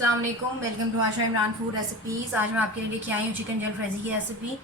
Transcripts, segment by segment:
अस्सलाम वालेकुम, welcome to Asha Imran food recipes. आज मैं आपके लिए लेके आई हूँ चिकन जल फ्रेज़ी की रेसिपी।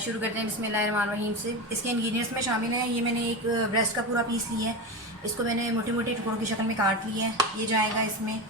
शुरू करते हैं बिस्मिल्लाहिर्रहमानिर्रहीम से। इसके इंग्रेडिएंट्स में शामिल हैं, ये मैंने एक ब्रेस्ट का पूरा पीस लिया है, इसको मैंने मोटे मोटे टुकड़ों की शक्ल में काट लिया है। ये जाएगा इसमें,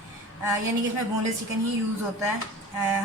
यानी कि इसमें बोनलेस चिकन ही यूज़ होता है,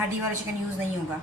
हड्डी वाला चिकन यूज़ नहीं होगा।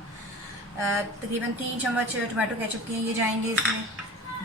तकरीबन 3 चम्मच टमाटो केचप के ये जाएंगे इसमें।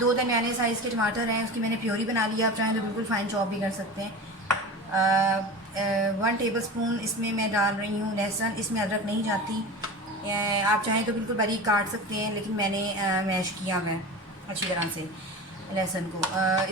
2 दरमियाने साइज़ के टमाटर हैं, उसकी मैंने प्योरी बना लिया। आप चाहें तो बिल्कुल फ़ाइन चॉप भी कर सकते हैं। 1 टेबल स्पून इसमें मैं डाल रही हूँ लहसुन। इसमें अदरक नहीं जाती, आप चाहें तो बिल्कुल बारीक काट सकते हैं, लेकिन मैंने मैश किया हुआ है अच्छी तरह से लहसुन को।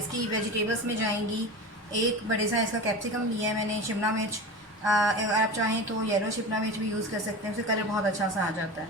इसकी वेजिटेबल्स में जाएंगी, एक बड़े साइज़ का कैप्सिकम लिया है मैंने, शिमला मिर्च, आप चाहें तो येलो शिमला मिर्च भी यूज़ कर सकते हैं, उससे कलर बहुत अच्छा सा आ जाता है।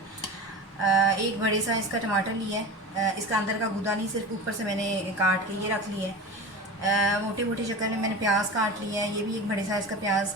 एक बड़े साइज़ का टमाटर लिया है, इसका अंदर का गूदा नहीं, सिर्फ ऊपर से मैंने काट के ये रख लिया है। मोटी मोटी शक्ल में मैंने प्याज काट लिया है, ये भी एक बड़े साइज़ का प्याज।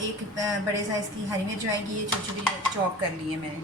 एक बड़े साइज़ की हरी मिर्च आएगी, ये छोटी छोटी चॉप कर ली है मैंने।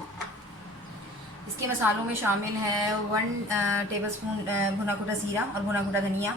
इसके मसालों में शामिल है 1 टेबल स्पून भुना कुटा ज़ीरा और भुना कुटा धनिया।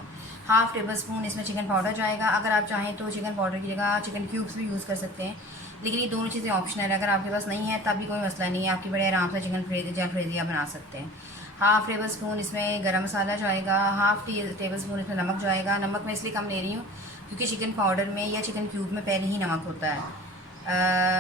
1/2 टेबल स्पून इसमें चिकन पाउडर जाएगा। अगर आप चाहें तो चिकन पाउडर की जगह चिकन क्यूब्स भी यूज़ कर सकते हैं, लेकिन ये दोनों चीज़ें ऑप्शनल है। अगर आपके पास नहीं है तब भी कोई मसला नहीं है, आपकी बड़े आराम से चिकन जल फ्रेज़ी बना सकते हैं। 1/2 टेबल स्पून इसमें गरम मसाला जाएगा। 1/2 टेबल स्पून इसमें नमक जाएगा। नमक मैं इसलिए कम ले रही हूँ क्योंकि चिकन पाउडर में या चिकन क्यूब में पहले ही नमक होता है।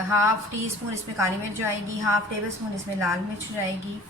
1/2 टीस्पून इसमें काली मिर्च जाएगी। 1/2 टेबल स्पून इसमें लाल मिर्च जाएगी।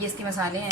ये इसके मसाले हैं।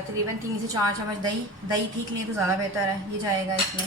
तकरीबन 3 से 4 चम्मच दही ठीक लें तो ज़्यादा बेहतर है, ये जाएगा इसमें।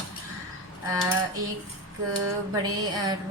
एक बड़े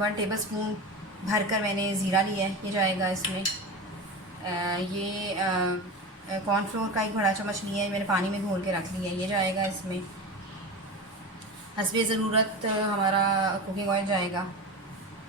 1 टेबल स्पून भरकर मैंने ज़ीरा लिया है, ये जाएगा इसमें। ये कॉर्नफ्लोर का 1 बड़ा चम्मच लिया है, मैंने पानी में घोल के रख लिया है, ये जाएगा इसमें। हस्बे ज़रूरत हमारा कुकिंग ऑयल जाएगा।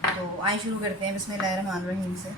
तो आइए शुरू करते हैं बिस्मिल्लाहिर्रहमानिर्रहीम से।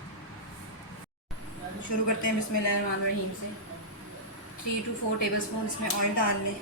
3 to 4 टेबल स्पून इसमें ऑयल डाल लें।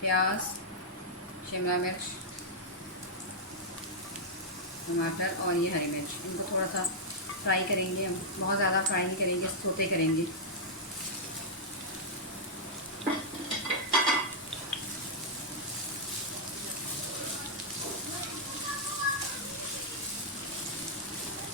प्याज, शिमला मिर्च, टमाटर और ये हरी मिर्च, इनको थोड़ा सा फ्राई करेंगे हम, बहुत ज़्यादा फ्राई नहीं करेंगे, सोते करेंगे।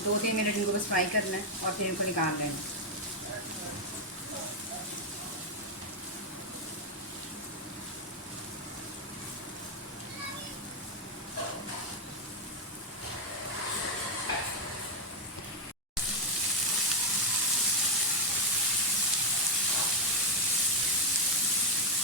दो 3 मिनट इनको बस फ्राई करना है और फिर इनको निकाल लेना है।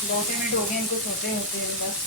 दो 3 मिनट हो गए इनको सोते होते हैं, बस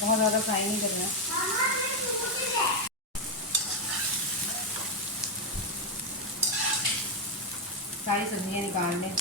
बहुत ज़्यादा फ्राई नहीं करना। सारी सब्जियां निकाल लें।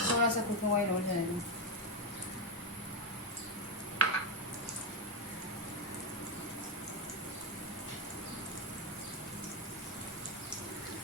थोड़ा सा कुकिंग ऑयल हो जाएगा।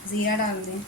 ज़ीरा डाल दें,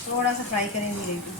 थोड़ा सा फ्राई करें ज़ीरे को।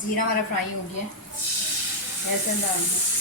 ज़ीरा हमारा फ्राई हो गया, लहसुन डाल दें।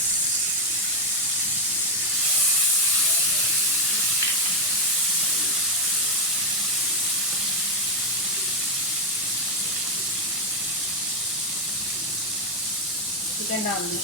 चिकन डाल दें।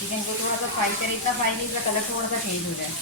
चिकन को थोड़ा सा फ्राई करें, इतना फ्राई नहीं, इसका कलर थोड़ा सा चेंज हो जाए।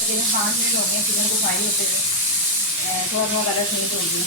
तकरीबन 5 मिनट हो गए चिकन को फ्राई होते थे, थोड़ा थोड़ा कलर चेंज हो गया।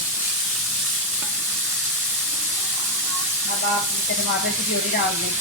अब आप टमाटर की प्योरी डाल दें।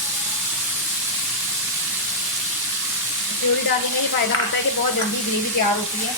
प्योरी डालने का ये फ़ायदा होता है कि बहुत जल्दी ग्रेवी तैयार होती है,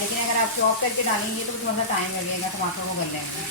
लेकिन अगर आप चॉप करके डालेंगे तो थोड़ा सा टाइम लगेगा टमाटर को गलने में।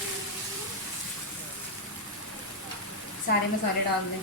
सारे मसाले डाल दें।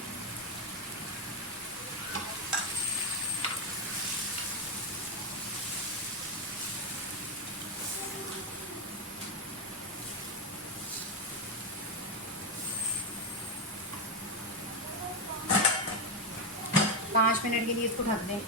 पाँच मिनट के लिए इसको ढक दें।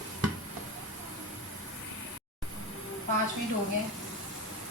5 मिनट हो गए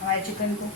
हमारे चिकन को।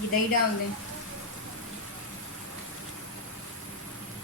ये दही डाल दें।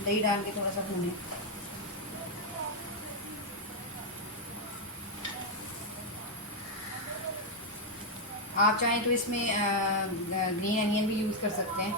दही डाल के थोड़ा सा भूनें। आप चाहें तो इसमें ग्रीन अनियन भी यूज़ कर सकते हैं,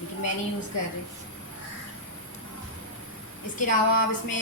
लेकिन मैं नहीं यूज़ कर रही। इसके अलावा आप इसमें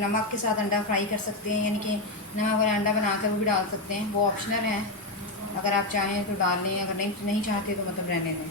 नमक के साथ अंडा फ्राई कर सकते हैं, यानी कि नमक वाला अंडा बनाकर वो भी डाल सकते हैं। वो ऑप्शनल है, अगर आप चाहें तो डाल लें, अगर नहीं चाहते तो मतलब रहने दें।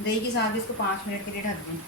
दही के साथ भी इसको 5 मिनट के लिए ढक दें।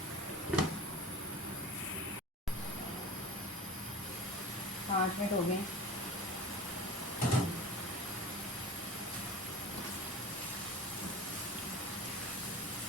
5 मिनट हो गए।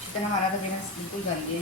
चिकन हमारा तो बिल्कुल गल गया।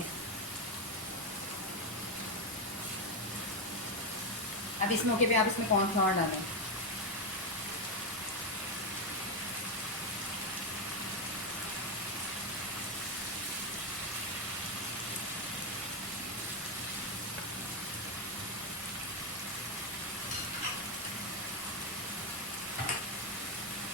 अब इस मौके पे आप इसमें कॉर्नफ्लावर डालें।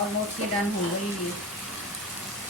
ऑलमोस्ट ये डन हो गई है।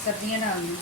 सब्जियाँ डाल दी।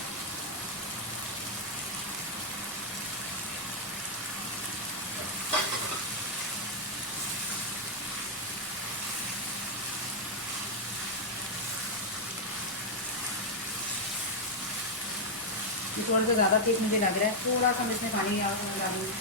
ये थोड़ा सा ज़्यादा तेज मुझे लग रहा है, थोड़ा सा मैं इसमें पानी डालूँगी।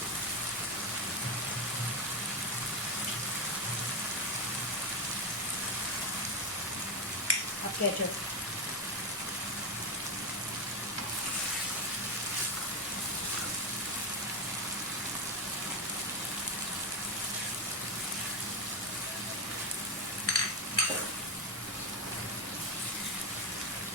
अब केचप।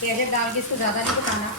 केचप डाल के इसको ज़्यादा नहीं पकाना।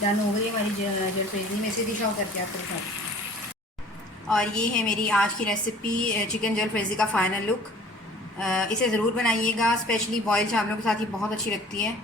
डन हो गई हमारी जलपेजी में से डिश आउट करके आपको दिखाती। और ये है मेरी आज की रेसिपी चिकन जलपेजी का फ़ाइनल लुक। इसे ज़रूर बनाइएगा, स्पेशली बॉयल चावलों के साथ ये बहुत अच्छी लगती है।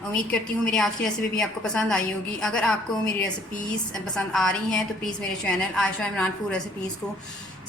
उम्मीद करती हूँ मेरी आज की रेसिपी भी आपको पसंद आई होगी। अगर आपको मेरी रेसिपीज़ पसंद आ रही हैं तो प्लीज़ मेरे channel Ayesha Imran food recipes को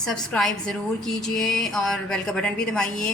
सब्सक्राइब ज़रूर कीजिए और बेल का बटन भी दबाइए,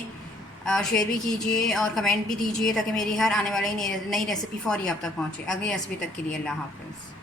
शेयर भी कीजिए और कमेंट भी दीजिए, ताकि मेरी हर आने वाली नई रेसिपी फ़ौरी आप तक पहुँचे। अगली रेसिपी तक के लिए अल्लाह हाफ़िज़।